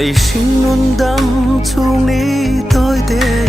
lấy sinh luôn đắm chung ní tôi để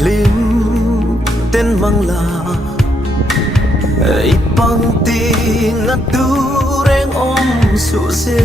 lim tên mang là ấy bằng tình ngắt tu reng om su se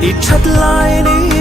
ít chặt lại đi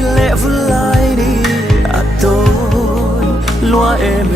lệ vui lại đi à tôi loa em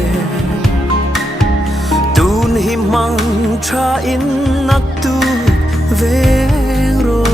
tun hi mang tra in nát tu về rồi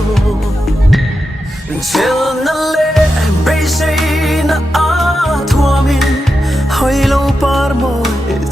chiều nắng lệ bay say na a thua mình hơi lâu par môi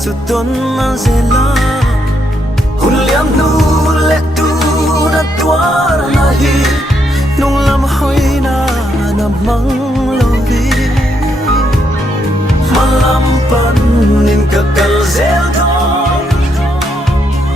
chút tuần mang zela hun liam nu lệ tu na tua na hi nung lam hơi na na mang lâu đi malam pan nin kakal zel thong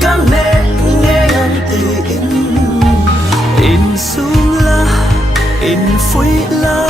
kan ne nghe anh ti in sum la in phui la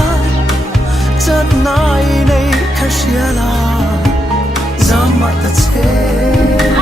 chợt nai này khashia la zama ta che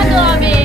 Adore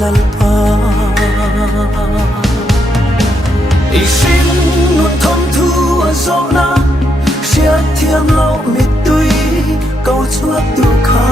lalpa isin nun thom thu azona shia thiam lo mi tui câu chuat tu kha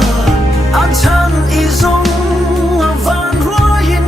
an chan izong van roin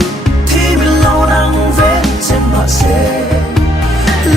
thi min lo nang ve chen ma se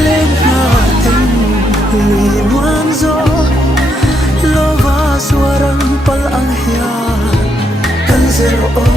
lên na tình lui muan zo lo va suarang pal ang hia kan zero o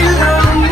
ilang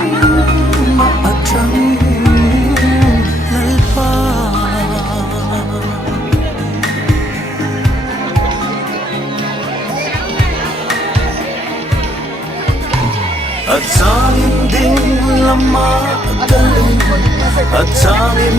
ma atang lalpa atangin ding lama kalin atangin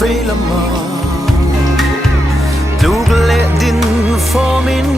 ve lama dugle din formin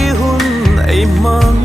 ihun ay mang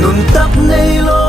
nun tap nay lo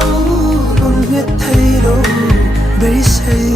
nun nguyệt thay lo bay say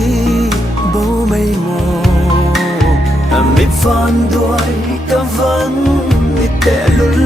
bầu mây mò mi van đuôi cả vẫn mi tệ lul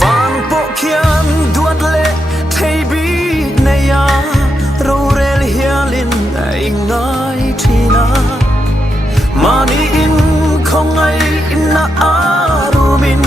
van bộ kian duat lệ thay bi nay ya râu rel hialin ai ngai thina mani in không ai na arumin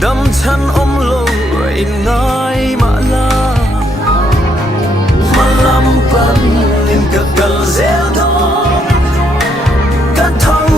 đâm chân om lo in ngai ma la malam pan in kakal zel do ka thau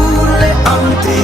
le ang ti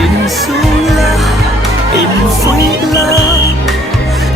in sula in phui la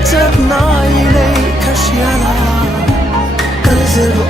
chợt nai nei khashia la kan zero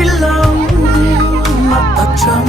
ilang ma acham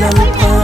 lalpa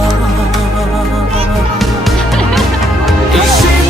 isin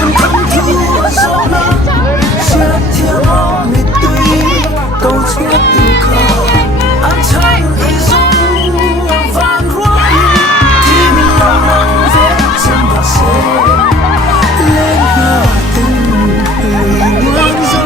an tham thu zona shia thiam lo mi tui câu chuyện tu kha an chan izong van roi thi min lo nang ve chen ma se lên na tình lui muan zo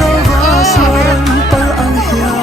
lo va suarang pal ang hia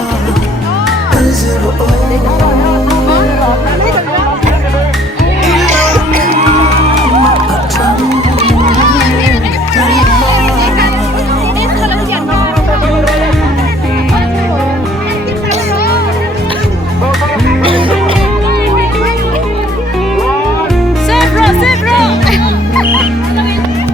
kan zero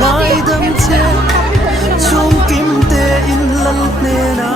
ngai đâm chết chung kim tê in lăn nê na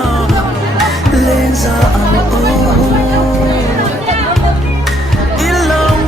lên ra ăn ô ilang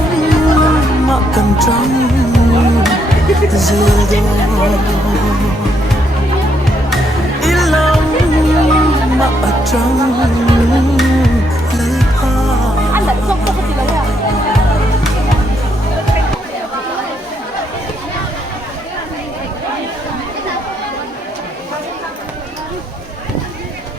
ma cần trăng giờ đó ilang ma trăng lấy pa